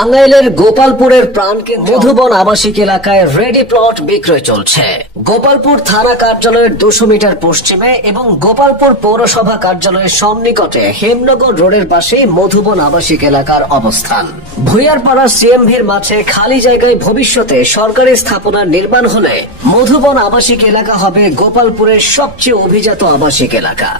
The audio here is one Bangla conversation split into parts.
টাঙ্গাইলের গোপালপুরের প্রাণকেন্দ্র মধুবন আবাসিক এলাকায় রেডি প্লট বিক্রয় চলছে। গোপালপুর থানা কার্যালয়ের 200 মিটার পশ্চিমে এবং গোপালপুর পৌরসভা কার্যালয়ের সন্নিকটে হেমনগর রোডের পাশেই মধুবন আবাসিক এলাকার অবস্থান। ভুইয়ারপাড়া সিএমভির মাঝে খালি জায়গায় ভবিষ্যতে সরকারি স্থাপনার নির্মাণ হলে মধুবন আবাসিক এলাকা হবে গোপালপুরের সবচেয়ে অভিজাত আবাসিক এলাকা।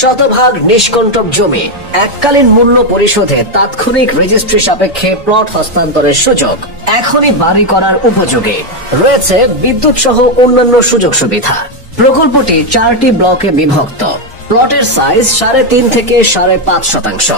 শতভাগ নিষ্কণ্টক জমি, এককালীন মূল্য পরিশোধে তাৎক্ষণিক রেজিস্ট্রি সাপেক্ষে প্লট হস্তান্তরের সুযোগ, এখনই বাড়ি করার উপযোগী, রয়েছে বিদ্যুৎ সহ অন্যান্য সুযোগ সুবিধা। প্রকল্পটি 4টি ব্লকে বিভক্ত। প্লটের সাইজ 3.5 থেকে 5.5 শতাংশ।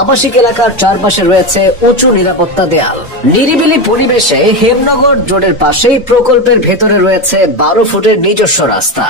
আবাসিক এলাকার চারপাশে রয়েছে উঁচু নিরাপত্তা দেয়াল। নিরিবিলি পরিবেশে হেমনগর রোডের পাশেই প্রকল্পের ভেতরে রয়েছে 12 ফুটের নিজস্ব রাস্তা।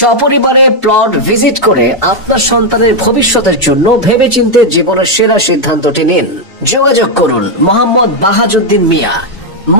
সপরিবারে প্লট ভিজিট করে আপনার সন্তানের ভবিষ্যতের জন্য ভেবেচিন্তে জীবনের সেরা সিদ্ধান্তটি নিন। যোগাযোগ করুন মোহাম্মদ বাহাজউদ্দিন মিয়া,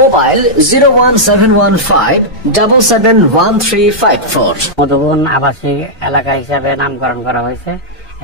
মোবাইল 01715771354। মধুবন আবাসিক এলাকা হিসাবে নামকরণ করা হয়েছে।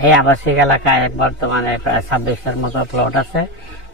এই আবাসিক এলাকায় বর্তমানে প্রায় 26টার মতো প্লট আছে।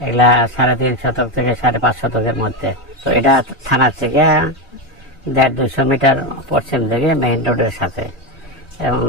এগুলা 3.5 শতক থেকে 5.5 শতকের মধ্যে। তো এটা থানার থেকে 150-200 মিটার পশ্চিম থেকে মেইন রোডের সাথে, এবং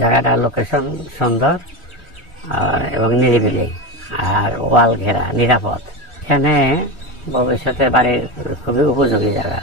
জায়গাটার লোকেশন সুন্দর এবং নিরিবিলি আর ওয়াল ঘেরা, নিরাপদ। এখানে ভবিষ্যতে বাড়ির খুবই উপযোগী জায়গা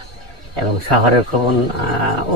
এবং শহরের খুব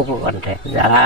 উপকণ্ঠে। যারা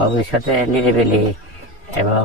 ভবিষ্যতে নিরিবিলি এবং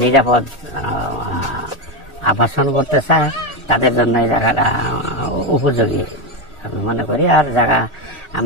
নিরাপদ আবাসন করতে চায় তাদের জন্য এই জায়গাটা উপযোগী আমি মনে করি। আর জায়গা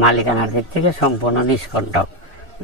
মালিকানার দিক থেকে সম্পূর্ণ নিষ্কণ্টক,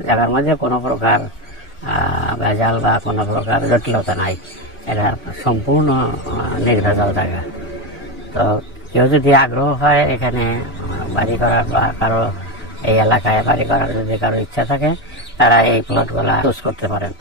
জায়গার মধ্যে কোনো প্রকার ভেজাল বা কোনো প্রকার জটিলতা নাই। এটা সম্পূর্ণ নির্ভেজাল জায়গা। তো কেউ যদি আগ্রহ হয় এখানে বাড়ি করার বা কারো এই এলাকায় বাড়ি করার যদি কারো ইচ্ছা থাকে, তারা এই প্লটগুলা চুজ করতে পারেন।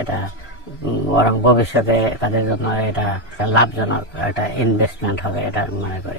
এটা বরং ভবিষ্যতে তাদের জন্য এটা লাভজনক একটা ইনভেস্টমেন্ট হবে, এটা মনে করি।